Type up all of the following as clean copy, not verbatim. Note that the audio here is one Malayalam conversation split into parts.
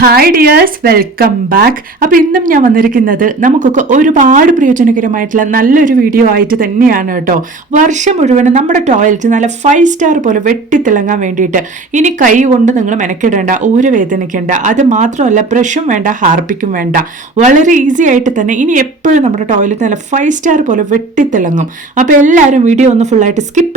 Hi dears, welcome back. അപ്പോൾ ഇന്നും ഞാൻ വന്നിരിക്കുന്നത് നമുക്കൊക്കെ ഒരുപാട് പ്രയോജനകരമായിട്ടുള്ള നല്ലൊരു വീഡിയോ ആയിട്ട് തന്നെയാണ് കേട്ടോ. വർഷം മുഴുവനും നമ്മുടെ ടോയ്ലറ്റ് നല്ല 5 സ്റ്റാർ പോലെ വെട്ടിത്തിളങ്ങാൻ വേണ്ടിയിട്ട് ഇനി കൈ കൊണ്ട് നിങ്ങൾ മെനക്കിടേണ്ട, ഊര് വേദനിക്കേണ്ട. അത് മാത്രമല്ല, ബ്രഷും വേണ്ട, ഹാർപ്പിക്കും വേണ്ട. വളരെ ഈസി ആയിട്ട് തന്നെ ഇനി എപ്പോഴും നമ്മുടെ ടോയ്ലറ്റ് നല്ല 5 സ്റ്റാർ പോലെ വെട്ടിത്തിളങ്ങും. അപ്പോൾ എല്ലാവരും വീഡിയോ ഒന്ന് ഫുള്ളായിട്ട് സ്കിപ്പ്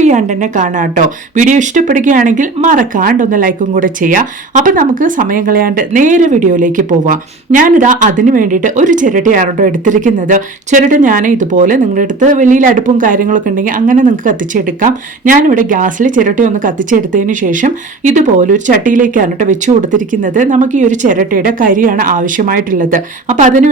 ചെയ്യാണ്ട് തന്നെ കാണാം കേട്ടോ. വീഡിയോ ഇഷ്ടപ്പെടുകയാണെങ്കിൽ മറക്കാണ്ട് ഒന്ന് ലൈക്കും കൂടെ ചെയ്യാം. അപ്പോൾ നമുക്ക് സമയം കളയാണ്ട് നേരെ വീഡിയോയിലേക്ക് പോവാം. ഞാനിതാ അതിന് വേണ്ടിയിട്ട് ഒരു ചിരട്ടയാണ് കേട്ടോ എടുത്തിരിക്കുന്നത്. ചിരട്ട ഞാൻ ഇതുപോലെ നിങ്ങളുടെ അടുത്ത് വെളിയിൽ അടുപ്പും കാര്യങ്ങളൊക്കെ ഉണ്ടെങ്കിൽ അങ്ങനെ നിങ്ങൾക്ക് കത്തിച്ചെടുക്കാം. ഞാനിവിടെ ഗ്യാസിൽ ചിരട്ടയൊന്ന് കത്തിച്ചെടുത്തതിന് ശേഷം ഇതുപോലെ ഒരു ചട്ടിയിലേക്കാണ് കേട്ടോ വെച്ച് കൊടുത്തിരിക്കുന്നത്. നമുക്ക് ഈ ഒരു ചിരട്ടയുടെ കരിയാണ് ആവശ്യമായിട്ടുള്ളത്. അപ്പോൾ അതിന്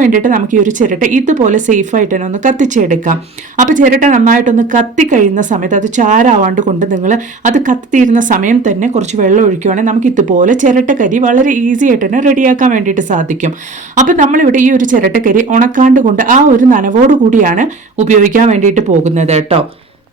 വേണ്ടിയിട്ട് നമുക്ക് ഈ ഒരു ചിരട്ട ഇതുപോലെ സേഫായിട്ട് തന്നെ ഒന്ന് കത്തിച്ചെടുക്കാം. അപ്പോൾ ചിരട്ട നന്നായിട്ടൊന്ന് കത്തിക്കഴിയുന്ന സമയത്ത് അത് ചാരാവാണ്ട് കൊണ്ട് നിങ്ങൾ അത് കത്തിത്തീരുന്ന സമയം തന്നെ കുറച്ച് വെള്ളം ഒഴിക്കുകയാണെങ്കിൽ നമുക്ക് ഇതുപോലെ ചിരട്ടക്കരി വളരെ ഈസി ആയിട്ട് തന്നെ റെഡിയാക്കാൻ വേണ്ടിയിട്ട് സാധിക്കും. അപ്പം നമ്മളിവിടെ ഈ ഒരു ചിരട്ടക്കരി ഉണക്കാണ്ട് കൊണ്ട് ആ ഒരു നനവോട് കൂടിയാണ് ഉപയോഗിക്കാൻ വേണ്ടിയിട്ട് പോകുന്നത് കേട്ടോ.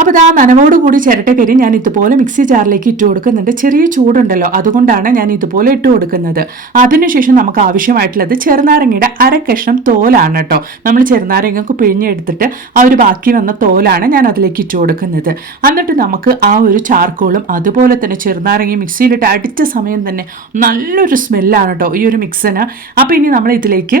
അപ്പോൾ ആ നനവോട് കൂടി ചിരട്ടക്കരി ഞാൻ ഇതുപോലെ മിക്സി ജാറിലേക്ക് ഇട്ട് കൊടുക്കുന്നുണ്ട്. ചെറിയ ചൂടുണ്ടല്ലോ, അതുകൊണ്ടാണ് ഞാൻ ഇതുപോലെ ഇട്ട് കൊടുക്കുന്നത്. അതിനുശേഷം നമുക്ക് ആവശ്യമായിട്ടുള്ളത് ചെറുനാരങ്ങയുടെ അരക്കഷ്ണം തോലാണ് കേട്ടോ. നമ്മൾ ചെറുനാരങ്ങക്ക് പിഴിഞ്ഞെടുത്തിട്ട് ആ ഒരു ബാക്കി വന്ന തോലാണ് ഞാൻ അതിലേക്ക് ഇട്ട് കൊടുക്കുന്നത്. എന്നിട്ട് നമുക്ക് ആ ഒരു ചാർക്കോളും അതുപോലെ തന്നെ ചെറുനാരങ്ങയും മിക്സിയിലിട്ട് അടിച്ച സമയം തന്നെ നല്ലൊരു സ്മെല്ലാണ് കേട്ടോ ഈ ഒരു മിക്സിന്. അപ്പോൾ ഇനി നമ്മൾ ഇതിലേക്ക്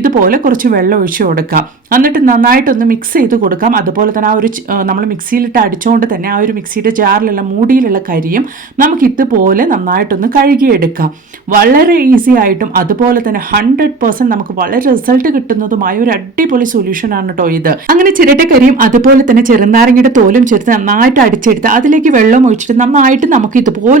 ഇതുപോലെ കുറച്ച് വെള്ളം ഒഴിച്ച് കൊടുക്കാം. എന്നിട്ട് നന്നായിട്ടൊന്ന് മിക്സ് ചെയ്ത് കൊടുക്കാം. അതുപോലെ തന്നെ ആ ഒരു നമ്മൾ മിക്സിയിലിട്ട് അടിച്ചുകൊണ്ട് തന്നെ ആ ഒരു മിക്സിയുടെ ജാറിലുള്ള മൂടിയിലുള്ള കരിയും നമുക്ക് ഇതുപോലെ നന്നായിട്ടൊന്ന് കഴുകിയെടുക്കാം. വളരെ ഈസി ആയിട്ടും അതുപോലെ തന്നെ 100% നമുക്ക് വളരെ റിസൾട്ട് കിട്ടുന്നതുമായ ഒരു അടിപൊളി സൊല്യൂഷൻ ആണ് കേട്ടോ ഇത്. അങ്ങനെ ചിരട്ടക്കരിയും അതുപോലെ തന്നെ ചെറുനാരങ്ങയുടെ തോലും ചേർത്ത് നന്നായിട്ട് അടിച്ചെടുത്ത് അതിലേക്ക് വെള്ളം ഒഴിച്ചിട്ട് നന്നായിട്ട് നമുക്ക് ഇതുപോലെ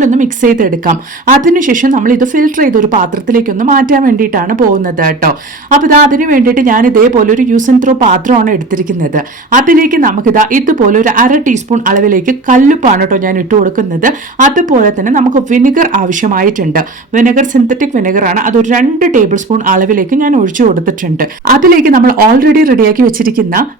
ഒന്ന് മിക്സ് ചെയ്തെടുക്കാം. അതിനുശേഷം നമ്മൾ ഇത് ഫിൽറ്റർ ചെയ്ത് ഒരു പാത്രത്തിലേക്ക് ഒന്ന് മാറ്റാൻ വേണ്ടിയിട്ടാണ് പോകുന്നത് കേട്ടോ. അപ്പോൾ ഇത് അതിന് വേണ്ടിയിട്ട് ഞാൻ ഇതേപോലെ ഒരു യൂസ് ആൻഡ് ത്രോ പാത്രമാണ് എടുത്തിരിക്കുന്നത്. അതിലേക്ക് നമുക്കിതാ ഇതുപോലെ ഒരു 1/2 ടീസ്പൂൺ അളവിലേക്ക് കല്ലുപ്പാണ് കേട്ടോ ഞാൻ ഇട്ട് കൊടുക്കുന്നത്. അതുപോലെ തന്നെ നമുക്ക് വിനെഗർ ആവശ്യമായിട്ടുണ്ട്. വിനെഗർ സിന്തറ്റിക് വിനെഗർ ആണ്. അതൊരു 2 ടേബിൾ സ്പൂൺ അളവിലേക്ക് ഞാൻ ഒഴിച്ചു കൊടുത്തിട്ടുണ്ട്. അതിലേക്ക് നമ്മൾ ഓൾറെഡി റെഡിയാക്കി വെച്ചിരിക്കുന്ന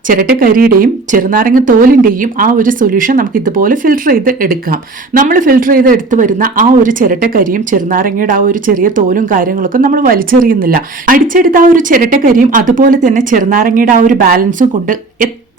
ചിരട്ടക്കരിയുടെയും ചെറുനാരങ്ങ തോലിന്റെയും ആ ഒരു സൊല്യൂഷൻ നമുക്ക് ഇതുപോലെ ഫിൽറ്റർ ചെയ്ത് എടുക്കാം. നമ്മൾ ഫിൽറ്റർ ചെയ്ത് എടുത്തു വരുന്ന ആ ഒരു ചിരട്ടക്കരിയും ചെറുനാരങ്ങയുടെ ആ ഒരു ചെറിയ തോലും കാര്യങ്ങളൊക്കെ നമ്മൾ വലിച്ചെറിയുന്നില്ല. അടിച്ചെടുത്ത ആ ഒരു ചിരട്ടക്കരിയും അതുപോലെ തന്നെ ചെറുനാരങ്ങയുടെ ആ ഒരു ബാലൻസും കൊണ്ട്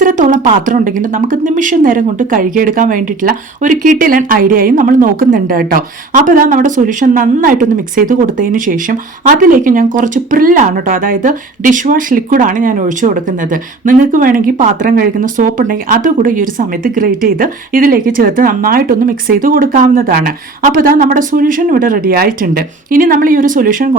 എത്രത്തോളം പാത്രം ഉണ്ടെങ്കിലും നമുക്ക് നിമിഷം നേരം കൊണ്ട് കഴുകിയെടുക്കാൻ വേണ്ടിയിട്ടുള്ള ഒരു കിടിലൻ ഐഡിയയും നമ്മൾ നോക്കുന്നുണ്ട് കേട്ടോ. അപ്പോൾ ഇതാ നമ്മുടെ സൊല്യൂഷൻ നന്നായിട്ടൊന്ന് മിക്സ് ചെയ്ത് കൊടുത്തതിന് ശേഷം അതിലേക്ക് ഞാൻ കുറച്ച് പ്രില്ലാണ് കേട്ടോ, അതായത് ഡിഷ് വാഷ് ലിക്വിഡാണ് ഞാൻ ഒഴിച്ചു കൊടുക്കുന്നത്. നിങ്ങൾക്ക് വേണമെങ്കിൽ പാത്രം കഴുകുന്ന സോപ്പ് ഉണ്ടെങ്കിൽ അതുകൂടെ ഈ ഒരു സമയത്ത് ഗ്രേറ്റ് ചെയ്ത് ഇതിലേക്ക് ചേർത്ത് നന്നായിട്ടൊന്ന് മിക്സ് ചെയ്ത് കൊടുക്കാവുന്നതാണ്. അപ്പോൾ ഇതാ നമ്മുടെ സൊല്യൂഷൻ ഇവിടെ റെഡി ആയിട്ടുണ്ട്. ഇനി നമ്മൾ ഈ ഒരു സൊല്യൂഷൻ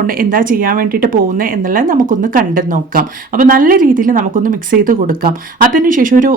കൊണ്ട് എന്താ ചെയ്യാൻ വേണ്ടിയിട്ട് പോകുന്നത് എന്നുള്ളത് നമുക്കൊന്ന് കണ്ടു നോക്കാം. അപ്പോൾ നല്ല രീതിയിൽ നമുക്കൊന്ന് മിക്സ് ചെയ്ത് കൊടുക്കാം. അതിനുശേഷം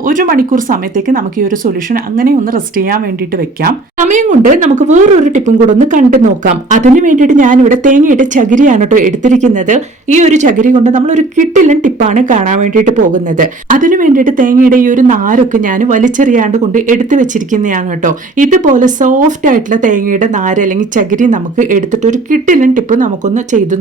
ഒരു മണിക്കൂർ സമയത്തേക്ക് നമുക്ക് ഈ ഒരു സൊല്യൂഷൻ അങ്ങനെ ഒന്ന് റെസ്റ്റ് ചെയ്യാൻ വേണ്ടിയിട്ട് വെക്കാം. സമയം കൊണ്ട് നമുക്ക് വേറൊരു ടിപ്പും കൂടെ ഒന്ന് കണ്ടു നോക്കാം. അതിന് വേണ്ടിയിട്ട് ഞാനിവിടെ തേങ്ങയുടെ ചകിരിയാണ് കേട്ടോ എടുത്തിരിക്കുന്നത്. ഈ ഒരു ചകിരി കൊണ്ട് നമ്മളൊരു കിട്ടിലൻ ടിപ്പാണ് കാണാൻ വേണ്ടിയിട്ട് പോകുന്നത്. അതിന് വേണ്ടിയിട്ട് തേങ്ങയുടെ ഈ ഒരു നാരൊക്കെ ഞാൻ വലിച്ചെറിയാണ്ട് കൊണ്ട് എടുത്തു വെച്ചിരിക്കുന്നതാണ് കേട്ടോ. ഇതുപോലെ സോഫ്റ്റ് ആയിട്ടുള്ള തേങ്ങയുടെ നാര് അല്ലെങ്കിൽ ചകിരി നമുക്ക് എടുത്തിട്ട് ഒരു കിട്ടിലൻ ടിപ്പ് നമുക്കൊന്ന് ചെയ്ത്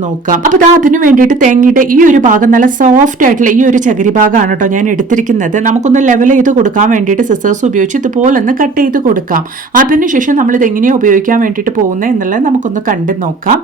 നോക്കാം. അപ്പൊ അതിന് വേണ്ടിയിട്ട് തേങ്ങയുടെ ഈ ഒരു ഭാഗം നല്ല സോഫ്റ്റ് ആയിട്ടുള്ള ഈ ഒരു ചകിരി ഭാഗമാണ് കേട്ടോ ഞാൻ എടുത്തിരിക്കുന്നത്. നമുക്കൊന്ന് ലെവൽ ചെയ്ത് കൊടുക്കാൻ വേണ്ടിയിട്ട് സിസേഴ്സ് ഉപയോഗിച്ച് ഇതുപോലെ ഒന്ന് കട്ട് ചെയ്ത് കൊടുക്കാം. അതിനുശേഷം നമ്മൾ ഇത് എങ്ങനെയാണ് ഉപയോഗിക്കാൻ വേണ്ടിയിട്ട് പോകുന്നത് എന്നുള്ളത് നമുക്കൊന്ന് കണ്ടു നോക്കാം.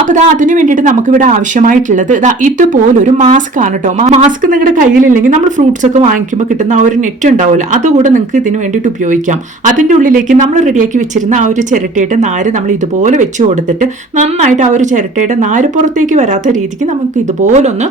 അപ്പോൾ അതിന് വേണ്ടിയിട്ട് നമുക്കിവിടെ ആവശ്യമായിട്ടുള്ളത് ഇതുപോലൊരു മാസ്ക് ആണ് കേട്ടോ. മാസ്ക് നിങ്ങളുടെ കയ്യിലില്ലെങ്കിൽ നമ്മൾ ഫ്രൂട്ട്സ് ഒക്കെ വാങ്ങിക്കുമ്പോൾ കിട്ടുന്ന ആ ഒരു നെറ്റ് ഉണ്ടാവില്ല, അതുകൂടെ നിങ്ങൾക്ക് ഇതിന് വേണ്ടിയിട്ട് ഉപയോഗിക്കാം. അതിൻ്റെ ഉള്ളിലേക്ക് നമ്മൾ റെഡിയാക്കി വെച്ചിരുന്ന ആ ഒരു ചിരട്ടയുടെ നാര് നമ്മൾ ഇതുപോലെ വെച്ച് കൊടുത്തിട്ട് നന്നായിട്ട് ആ ഒരു ചിരട്ടയുടെ നാര് പുറത്തേക്ക് വരാത്ത രീതിക്ക് നമുക്ക് ഇതുപോലൊന്ന്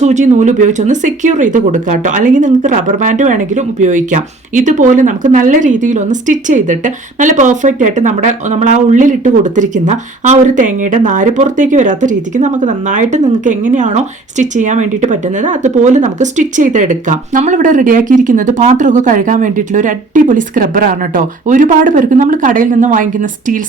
സൂചി നൂല് ഉപയോഗിച്ചൊന്ന് സെക്യൂർ ചെയ്ത് കൊടുക്കാം കേട്ടോ. അല്ലെങ്കിൽ നിങ്ങൾക്ക് റബ്ബർ ബാൻഡ് വേണമെങ്കിലും ഉപയോഗിക്കാം. ഇതുപോലെ നമുക്ക് നല്ല രീതിയിലൊന്ന് സ്റ്റിച്ച് ചെയ്തിട്ട് നല്ല പെർഫെക്റ്റ് ആയിട്ട് നമ്മൾ ആ ഉള്ളിലിട്ട് കൊടുത്തിരിക്കുന്ന ആ ഒരു തേങ്ങയുടെ നാര് പുറത്തേക്ക് വരാത്ത രീതിക്ക് നമുക്ക് നന്നായിട്ട് നിങ്ങൾക്ക് എങ്ങനെയാണോ സ്റ്റിച്ച് ചെയ്യാൻ വേണ്ടിയിട്ട് പറ്റുന്നത് അതുപോലെ നമുക്ക് സ്റ്റിച്ച് ചെയ്തെടുക്കാം. നമ്മളിവിടെ റെഡിയാക്കിയിരിക്കുന്നത് പാത്രമൊക്കെ കഴുകാൻ വേണ്ടിയിട്ടുള്ള ഒരു അടിപൊളി സ്ക്രബ്ബറാണ് കേട്ടോ. ഒരുപാട് പേർക്ക് നമ്മൾ കടയിൽ നിന്ന് വാങ്ങിക്കുന്ന സ്റ്റീൽ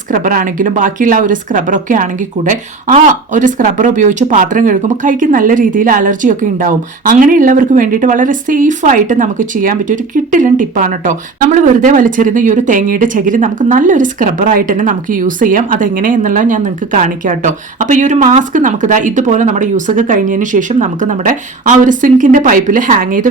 സ്ക്രബ്ബർ ആണെങ്കിലും ബാക്കിയുള്ള ഒരു സ്ക്രബ്ബറൊക്കെ ആണെങ്കിൽ കൂടെ ആ ഒരു സ്ക്രബ്ബർ ഉപയോഗിച്ച് പാത്രം കഴുകുമ്പോൾ കൈക്ക് നല്ല രീതിയിൽ അലർജിയൊക്കെ ഉണ്ടാവും. അങ്ങനെയുള്ളവർക്ക് വേണ്ടിയിട്ട് വളരെ സേഫ് ആയിട്ട് നമുക്ക് ചെയ്യാൻ പറ്റിയ ഒരു കിട്ടിലൻ ടിപ്പാണ് കേട്ടോ. നമ്മൾ വെറുതെ വലിച്ചെറിയുന്ന ഈ ഒരു തേങ്ങയുടെ ചകിരി നമുക്ക് നല്ലൊരു സ്ക്രബ്ബറായിട്ട് തന്നെ നമുക്ക് യൂസ് ചെയ്യാം. അതെങ്ങനെയെന്നുള്ളത് ഞാൻ നിങ്ങൾക്ക് കാണിക്കാം കേട്ടോ. അപ്പോൾ ഈ ഒരു മാസ്ക് നമുക്ക് ഇതുപോലെ നമ്മുടെ യൂസ് ഒക്കെ കഴിഞ്ഞതിന് ശേഷം നമുക്ക് നമ്മുടെ ആ ഒരു സിങ്കിന്റെ പൈപ്പിൽ ഹാങ് ചെയ്ത്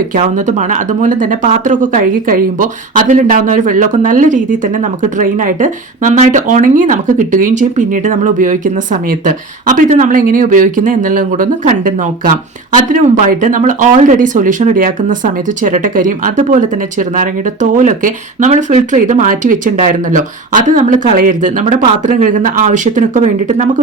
വെക്കാവുന്നതുമാണ്. അതുപോലെ തന്നെ പാത്രമൊക്കെ കഴുകി കഴിയുമ്പോൾ അതിലുണ്ടാകുന്ന ഒരു വെള്ളമൊക്കെ നല്ല രീതിയിൽ തന്നെ നമുക്ക് ഡ്രെയിൻ ആയിട്ട് നന്നായിട്ട് ഉണങ്ങി നമുക്ക് കിട്ടുകയും ചെയ്യും പിന്നീട് നമ്മൾ ഉപയോഗിക്കുന്ന സമയത്ത്. അപ്പോൾ ഇത് നമ്മൾ എങ്ങനെയാണ് ഉപയോഗിക്കുന്നത് എന്നുള്ളതും കൂടെ ഒന്ന് കണ്ടു നോക്കാം. അതിനു മുമ്പായിട്ട് നമ്മൾ ഓൾറെഡി സൊല്യൂഷൻ റെഡിയാക്കുന്ന സമയത്ത് ചിരട്ടക്കരിയും അതുപോലെ തന്നെ ചെറുനാരങ്ങയുടെ തോലൊക്കെ നമ്മൾ ഫിൽട്ടർ ചെയ്ത് മാറ്റി വെച്ചിട്ടുണ്ടായിരുന്നല്ലോ, അത് നമ്മൾ കളയരുത്. നമ്മുടെ പാത്രം കഴുകുന്ന ആവശ്യത്തിനൊക്കെ വേണ്ടിയിട്ട് നമുക്ക്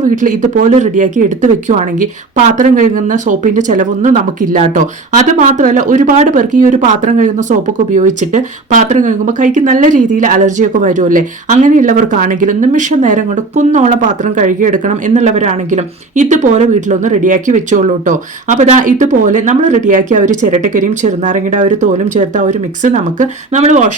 വീട്ടിൽ ഇതുപോലെ റെഡിയാക്കി എടുത്ത് വെക്കുകയാണെങ്കിൽ പാത്രം കഴുകുന്ന സോപ്പിന്റെ ചിലവൊന്നും നമുക്കില്ല കേട്ടോ. അത് മാത്രമല്ല, ഒരുപാട് പേർക്ക് ഈ ഒരു പാത്രം കഴുകുന്ന സോപ്പൊക്കെ ഉപയോഗിച്ചിട്ട് പാത്രം കഴുകുമ്പോൾ കൈക്ക് നല്ല രീതിയിൽ അലർജിയൊക്കെ വരുമല്ലേ. അങ്ങനെയുള്ളവർക്കാണെങ്കിലും നിമിഷം നേരം കൊണ്ട് കുന്നോളം പാത്രം കഴുകിയെടുക്കണം എന്നുള്ളവരാണെങ്കിലും ഇതുപോലെ വീട്ടിലൊന്ന് റെഡിയാക്കി വെച്ചോളൂ കേട്ടോ. അപ്പോൾ ഇതുപോലെ നമ്മൾ റെഡിയാക്കി ആ ഒരു ചിരട്ടക്കരിയും ചെറുനാരങ്ങയുടെ ആ ഒരു തോലും ചേർത്ത് ആ ഒരു മിക്സ് നമ്മൾ വാഷ്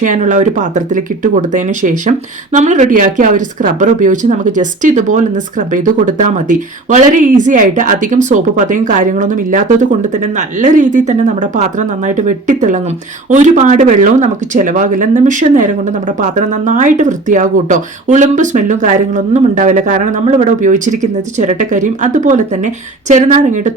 ചെയ്യാനുള്ള ഒരു പാത്രത്തിലേക്ക് ഇട്ട് കൊടുത്തതിന് ശേഷം നമ്മൾ റെഡിയാക്കി ആ ഒരു സ്ക്രബ്ബർ ഉപയോഗിച്ച് നമുക്ക് ജസ്റ്റ് ഇതുപോലെ ഒന്ന് സ്ക്രബ് ചെയ്ത് കൊടുത്താൽ മതി. വളരെ ഈസി ആയിട്ട്, അധികം സോപ്പ് പതയും കാര്യങ്ങളൊന്നും ഇല്ലാത്തത് കൊണ്ട് തന്നെ നല്ല രീതിയിൽ തന്നെ നമ്മുടെ പാത്രം നന്നായിട്ട് വെട്ടിത്തിളങ്ങും. ഒരുപാട് വെള്ളവും നമുക്ക് ചിലവാകില്ല. നിമിഷം നേരം കൊണ്ട് നമ്മുടെ പാത്രം നന്നായിട്ട് വൃത്തിയാകും കേട്ടോ. ഉളുമ്പ് സ്മെല്ലും കാര്യങ്ങളൊന്നും ഉണ്ടാവില്ല. കാരണം നമ്മളിവിടെ ഉപയോഗിച്ചിരിക്കുന്നത് ചിരട്ടക്കരിയും അതുപോലെ തന്നെ ചെറുനാരങ്ങയുടെ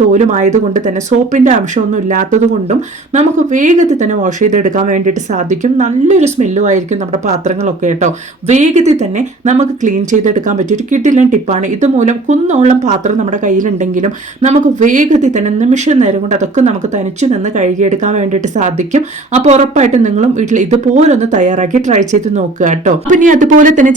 തോലും ആയതുകൊണ്ട് തന്നെ സോപ്പിന്റെ അംശമൊന്നും ഇല്ലാത്തത് കൊണ്ടും നമുക്ക് വേഗത്തിൽ തന്നെ വാഷ് ചെയ്തെടുക്കാൻ വേണ്ടിയിട്ട് സാധിക്കും. നല്ലൊരു സ്മെല്ലും ആയിരിക്കും നമ്മുടെ പാത്രങ്ങളൊക്കെ കേട്ടോ. വേഗത്തിൽ തന്നെ നമുക്ക് ക്ലീൻ ചെയ്തെടുക്കാൻ പറ്റിയ ഒരു കിടിലൻ ടിപ്പാണ്. ഇതുമൂലം കുന്നോളം പാത്രം നമ്മുടെ കയ്യിലുണ്ടെങ്കിലും നമുക്ക് വേഗത്തിൽ തന്നെ നിമിഷം നേരം കൊണ്ട് അതൊക്കെ നമുക്ക് തനിച്ചു നിന്ന് കഴുകിയെടുക്കാൻ വേണ്ടിയിട്ട് സാധിക്കും. അപ്പോൾ ഉറപ്പായിട്ടും നിങ്ങളും വീട്ടിൽ ഇതുപോലെ ഒന്ന് തയ്യാറാക്കി ട്രൈ ചെയ്ത് നോക്കുക കേട്ടോ. അപ്പൊ ഇനി അതുപോലെ തന്നെ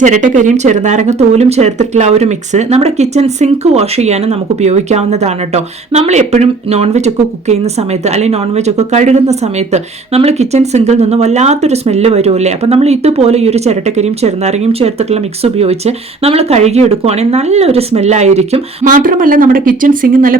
ചിരട്ടക്കരിയും ചെറുനാരങ്ങ തോലും ചേർത്തിട്ടുള്ള ഒരു മിക്സ് നമ്മുടെ കിച്ചൺ സിങ്ക് വാഷ് ചെയ്യാനും നമുക്ക് ഉപയോഗിക്കാവുന്നതാണ് കേട്ടോ. നമ്മൾ എപ്പോഴും നോൺ വെജ് ഒക്കെ കുക്ക് ചെയ്യുന്ന സമയത്ത് അല്ലെങ്കിൽ നോൺ വെജ് ഒക്കെ കഴുകുന്ന സമയത്ത് നമ്മൾ കിച്ചൺ സിങ്കിൽ നിന്ന് വല്ലാത്തൊരു സ്മെല്ല് വരുമല്ലേ. അപ്പം നമ്മൾ ഇതുപോലെ ഈ ഒരു ചിരട്ടക്കരിയും ചെറുനാരങ്ങയും ചേർത്തിട്ടുള്ള മിക്സ് ഉപയോഗിച്ച് നമ്മൾ കഴുകിയെടുക്കുവാണെങ്കിൽ നല്ലൊരു സ്മെല്ലായിരിക്കും. മാത്രമല്ല നമ്മുടെ കിച്ചൺ സിങ്ക് നല്ല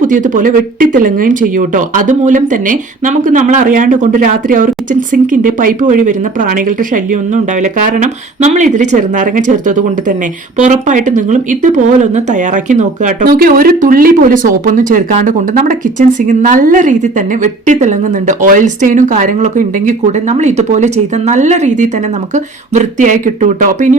പുതിയതുപോലെ വെട്ടിത്തിളങ്ങുകയും ചെയ്യും കേട്ടോ. അതുമൂലം തന്നെ നമുക്ക് നമ്മൾ അറിയാണ്ട് കൊണ്ട് രാത്രി ആ ഒരു കിച്ചൺ സിങ്കിന്റെ പൈപ്പ് വഴി വരുന്ന പ്രാണികളുടെ ശല്യം ഒന്നും ഉണ്ടാവില്ല. കാരണം നമ്മൾ ഇതിൽ ചെറുനാരങ്ങ ചേർത്തത് കൊണ്ട് തന്നെ. ഉറപ്പായിട്ട് നിങ്ങളും ഇതുപോലെ ഒന്ന് തയ്യാറാക്കി നോക്കുക കേട്ടോ. നോക്കി, ഒരു തുള്ളി പോലും സോപ്പൊന്നും ചേർക്കാണ്ട് കൊണ്ട് നമ്മുടെ കിച്ചൺ സിങ്ക് നല്ല രീതിയിൽ തന്നെ വെട്ടിത്തിളങ്ങുന്നുണ്ട്. ഓയിൽ സ്റ്റെയിനും കാര്യങ്ങളൊക്കെ ഉണ്ടെങ്കിൽ കൂടെ നമ്മൾ ഇതുപോലെ ചെയ്ത് നല്ല രീതിയിൽ തന്നെ നമുക്ക് വൃത്തിയായി കിട്ടും കേട്ടോ. അപ്പൊ ഇനി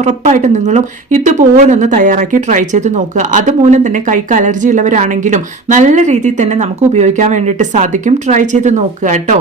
ഉറപ്പായിട്ട് നിങ്ങളും ഇതുപോലെ ഒന്ന് തയ്യാറാക്കി ട്രൈ ചെയ്ത് നോക്കുക. അതുമൂലം തന്നെ കൈക്ക് അലർജി ഉള്ളവരാണെങ്കിലും നല്ല രീതിയിൽ തന്നെ നമുക്ക് ഉപയോഗിക്കാൻ വേണ്ടിയിട്ട് സാധിക്കും. ട്രൈ ചെയ്ത് നോക്കുക കേട്ടോ.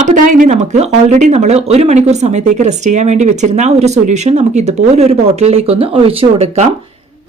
അപ്പോൾ ഇനി നമുക്ക് ഓൾറെഡി നമ്മൾ 1 മണിക്കൂർ സമയത്തേക്ക് റെസ്റ്റ് ചെയ്യാൻ വേണ്ടി വെച്ചിരുന്ന ആ ഒരു സൊല്യൂഷൻ നമുക്ക് ഇതുപോലെ ഒരു ബോട്ടിലിലേക്കൊന്ന് ഒഴിച്ചു കൊടുക്കാം.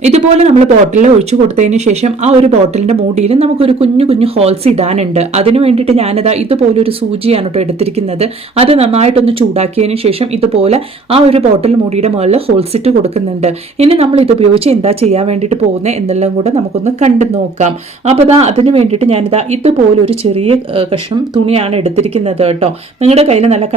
ഇതുപോലെ നമ്മൾ ബോട്ടിലിൽ ഒഴിച്ചു കൊടുത്തതിന് ശേഷം ആ ഒരു ബോട്ടിലിന്റെ മൂടിയിൽ നമുക്കൊരു കുഞ്ഞു ഹോൾസ് ഇടാനുണ്ട്. അതിന് വേണ്ടിയിട്ട് ഞാനിതാ ഇതുപോലെ ഒരു സൂചിയാണ് കേട്ടോ എടുത്തിരിക്കുന്നത്. അത് നന്നായിട്ടൊന്ന് ചൂടാക്കിയതിന് ശേഷം ഇതുപോലെ ആ ഒരു ബോട്ടിൽ മൂടിയുടെ മുകളിൽ ഹോൾസ് ഇട്ട് കൊടുക്കുന്നുണ്ട്. ഇനി നമ്മൾ ഇത് ഉപയോഗിച്ച് എന്താ ചെയ്യാൻ വേണ്ടിയിട്ട് പോകുന്നത് എന്നെല്ലാം കൂടെ നമുക്കൊന്ന് കണ്ടു നോക്കാം. അപ്പോൾ അതിന് വേണ്ടിയിട്ട് ഞാനിതാ ഇതുപോലെ ഒരു ചെറിയ കഷ്ണം തുണിയാണ് എടുത്തിരിക്കുന്നത് കേട്ടോ. നിങ്ങളുടെ കയ്യിൽ നല്ല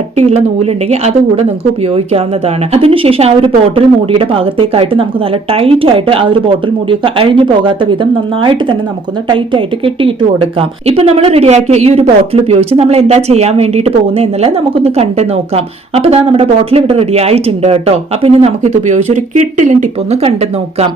കട്ടിയുള്ള നൂലുണ്ടെങ്കിൽ അതുകൂടെ നിങ്ങൾക്ക് ഉപയോഗിക്കാവുന്നതാണ്. അതിനുശേഷം ആ ഒരു ബോട്ടിൽ മൂടിയുടെ ഭാഗത്തേക്കായിട്ട് നമുക്ക് നല്ല ടൈറ്റ് ആയിട്ട് ആ ഒരു ബോട്ടിൽ മൂടിയൊക്കെ അഴിഞ്ഞു പോകാത്ത വിധം നന്നായിട്ട് തന്നെ നമുക്കൊന്ന് ടൈറ്റ് ആയിട്ട് കെട്ടിയിട്ട് കൊടുക്കാം. ഇപ്പൊ നമ്മൾ റെഡിയാക്കിയ ഈ ഒരു ബോട്ടിൽ ഉപയോഗിച്ച് നമ്മൾ എന്താ ചെയ്യാൻ വേണ്ടിയിട്ട് പോകുന്നത് എന്നുള്ളത് നമുക്കൊന്ന് കണ്ടു നോക്കാം. അപ്പൊ നമ്മുടെ ബോട്ടിൽ ഇവിടെ റെഡി ആയിട്ടുണ്ട് കേട്ടോ. അപ്പൊ ഇനി നമുക്ക് ഇത് ഉപയോഗിച്ച് ഒരു കിടിലൻ ടിപ്പ് ഒന്ന് കണ്ടു നോക്കാം.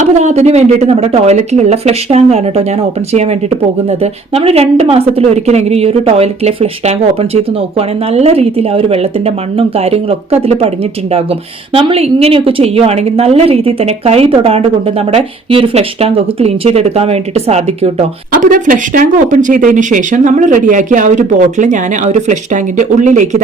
അപ്പോൾ അതിന് വേണ്ടിയിട്ട് നമ്മുടെ ടോയ്ലറ്റിലുള്ള ഫ്ലഷ് ടാങ്ക് ആണ് കേട്ടോ ഞാൻ ഓപ്പൺ ചെയ്യാൻ വേണ്ടിയിട്ട് പോകുന്നത്. നമ്മൾ 2 മാസത്തിൽ ഒരിക്കലെങ്കിലും ഈ ഒരു ടോയ്ലറ്റിലെ ഫ്ലഷ് ടാങ്ക് ഓപ്പൺ ചെയ്ത് നോക്കുവാണെങ്കിൽ നല്ല രീതിയിൽ ആ ഒരു വെള്ളത്തിന്റെ മണ്ണും കാര്യങ്ങളൊക്കെ അതിൽ പടിഞ്ഞിട്ടുണ്ടാകും. നമ്മൾ ഇങ്ങനെയൊക്കെ ചെയ്യുവാണെങ്കിൽ നല്ല രീതിയിൽ തന്നെ കൈ തൊടാണ്ട് കൊണ്ട് നമ്മുടെ ഈ ഒരു ഫ്ലഷ് ടാങ്ക് ഒക്കെ ക്ലീൻ ചെയ്തെടുക്കാൻ വേണ്ടിയിട്ട് സാധിക്കും കേട്ടോ. അപ്പോൾ ഇത് ഫ്ലഷ് ടാങ്ക് ഓപ്പൺ ചെയ്തതിന് ശേഷം നമ്മൾ റെഡിയാക്കിയ ആ ഒരു ബോട്ടിൽ ഞാൻ ആ ഒരു ഫ്ലഷ് ടാങ്കിന്റെ ഉള്ളിലേക്ക്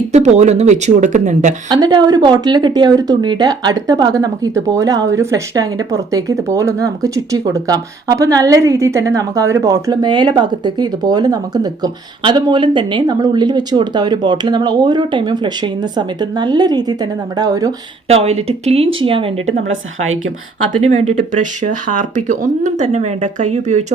ഇതുപോലൊന്ന് വെച്ചു കൊടുക്കുന്നുണ്ട്. എന്നിട്ട് ആ ഒരു ബോട്ടിൽ കിട്ടിയ ഒരു തുണിയുടെ അടുത്ത ഭാഗം നമുക്ക് ഇതുപോലെ ആ ഒരു ഫ്ലഷ് ടാങ്കിന്റെ പുറത്തേക്ക് ഇതുപോലൊന്ന് നമുക്ക് ചുറ്റി കൊടുക്കാം. അപ്പോൾ നല്ല രീതിയിൽ തന്നെ നമുക്ക് ആ ഒരു ബോട്ടിൽ മേലെ ഭാഗത്തേക്ക് ഇതുപോലെ നമുക്ക് നിൽക്കും. അതുമൂലം തന്നെ നമ്മൾ ഉള്ളിൽ വെച്ച് കൊടുത്ത ആ ഒരു ബോട്ടിൽ നമ്മൾ ഓരോ ടൈമും ഫ്ലഷ് ചെയ്യുന്ന സമയത്ത് നല്ല രീതിയിൽ തന്നെ നമ്മുടെ ആ ഒരു ടോയ്ലറ്റ് ക്ലീൻ ചെയ്യാൻ വേണ്ടിയിട്ട് നമ്മളെ സഹായിക്കും. അതിന് വേണ്ടിയിട്ട് ബ്രഷ്, ഹാർപ്പിക്ക് ഒന്നും തന്നെ വേണ്ട, കൈ ഉപയോഗിച്ച്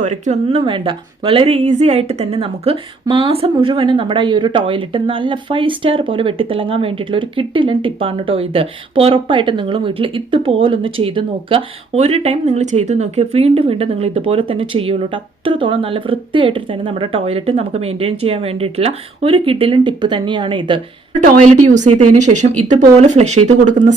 ഉരയ്ക്കൊന്നും വേണ്ട. വളരെ ഈസി ആയിട്ട് തന്നെ നമുക്ക് മാസം മുഴുവനും നമ്മുടെ ഈ ഒരു ടോയ്ലറ്റ് നല്ല 5 സ്റ്റാർ പോലെ വെട്ടിത്തിളങ്ങാൻ വേണ്ടിയിട്ടുള്ള ഒരു കിടിലൻ ടിപ്പാണ് കേട്ടോ ഇത്. അപ്പോൾ ഉറപ്പായിട്ട് നിങ്ങളും വീട്ടിൽ ഇതുപോലൊന്ന് ചെയ്ത് നോക്കുക. ഒരു ടൈം നിങ്ങൾ ചെയ്ത് നോക്കിയാൽ വീണ്ടും നിങ്ങൾ ഇതുപോലെ തന്നെ ചെയ്യുള്ളൂ. അത്രത്തോളം നല്ല വൃത്തിയായിട്ട് തന്നെ നമ്മുടെ ടോയ്ലറ്റ് നമുക്ക് മെയിൻറ്റെയിൻ ചെയ്യാൻ വേണ്ടിയിട്ടുള്ള ഒരു കിടിലൻ ടിപ്പ് തന്നെയാണ് ഇത്. ടോയ്ലറ്റ് യൂസ് ചെയ്തതിന് ശേഷം ഇതുപോലെ ഫ്ലഷ് ചെയ്ത് കൊടുക്കുന്ന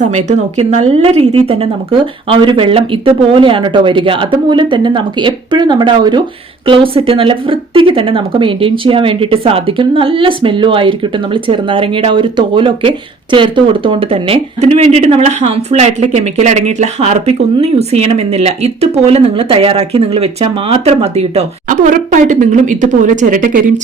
സമയത്ത് നോക്കി നല്ല രീതിയിൽ തന്നെ നമുക്ക് ആ ഒരു വെള്ളം ഇതുപോലെയാണ് കേട്ടോ വരിക. അതുമൂലം തന്നെ നമുക്ക് എപ്പോഴും നമ്മുടെ ആ ഒരു ക്ലോസറ്റ് നല്ല വൃത്തിക്ക് തന്നെ നമുക്ക് മെയിൻറ്റെയിൻ ചെയ്യാൻ വേണ്ടിയിട്ട് സാധിക്കും. നല്ല സ്മെല്ലും ആയിരിക്കും നമ്മൾ ചെറുനാരങ്ങയുടെ ആ ഒരു തോലൊക്കെ ചേർത്ത് കൊടുത്തുകൊണ്ട് തന്നെ. അതിന് വേണ്ടിയിട്ട് നമ്മൾ ഹാംഫുൾ ആയിട്ടുള്ള കെമിക്കൽ അടങ്ങിയിട്ടുള്ള ഹാർപ്പിക് ഒന്നും യൂസ് ചെയ്യാൻ ചെയ്യണമെന്നില്ല. ഇതുപോലെ നിങ്ങൾ തയ്യാറാക്കി നിങ്ങൾ വെച്ചാൽ മാത്രം മതി കേട്ടോ. അപ്പൊ ഉറപ്പായിട്ടും നിങ്ങളും ഇതുപോലെ ചിരട്ടക്കരിയും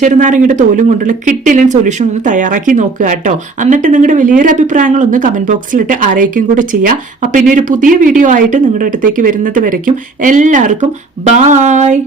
ചെറുനാരങ്ങയുടെ തോലും കൊണ്ടുള്ള കിട്ടിലൻ സൊല്യൂഷൻ ഒന്ന് തയ്യാറാക്കി നോക്കുക കേട്ടോ. എന്നിട്ട് നിങ്ങളുടെ വലിയൊരു അഭിപ്രായങ്ങളൊന്ന് കമന്റ് ബോക്സിലിട്ട് അറിയിക്കും കൂടെ ചെയ്യാം. അപ്പൊ ഇനി ഒരു പുതിയ വീഡിയോ ആയിട്ട് നിങ്ങളുടെ അടുത്തേക്ക് വരുന്നത് വരയ്ക്കും എല്ലാവർക്കും ബായ്.